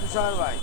তুষার ভাই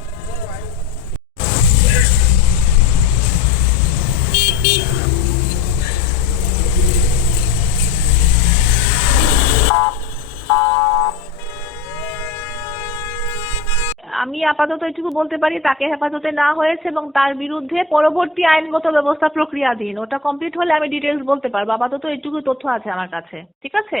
আমি আপাতত এটুকু বলতে পারি তাকে হেফাজতে নেওয়া হয়েছে এবং তার বিরুদ্ধে পরবর্তী আইনগত ব্যবস্থা প্রক্রিয়াধীন। ওটা কমপ্লিট হলে আমি ডিটেলস বলতে পারবো। আপাতত এটুকু তথ্য আছে আমার কাছে। ঠিক আছে।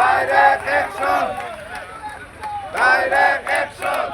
Direct action! Direct action!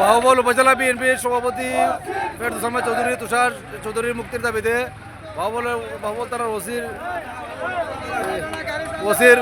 বাহুবল উপজেলা বিএনপির সভাপতি ফেরদৌস চৌধুরী তুষার চৌধুরীর মুক্তির দাবিতে বাহুবল থানার ওসির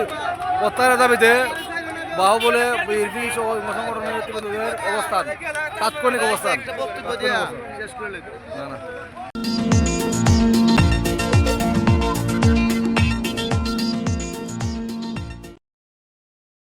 প্রত্যাহারের দাবিতে বাহুবলে বিএনপি সংগঠনের অবস্থান তাৎক্ষণিক অবস্থান। না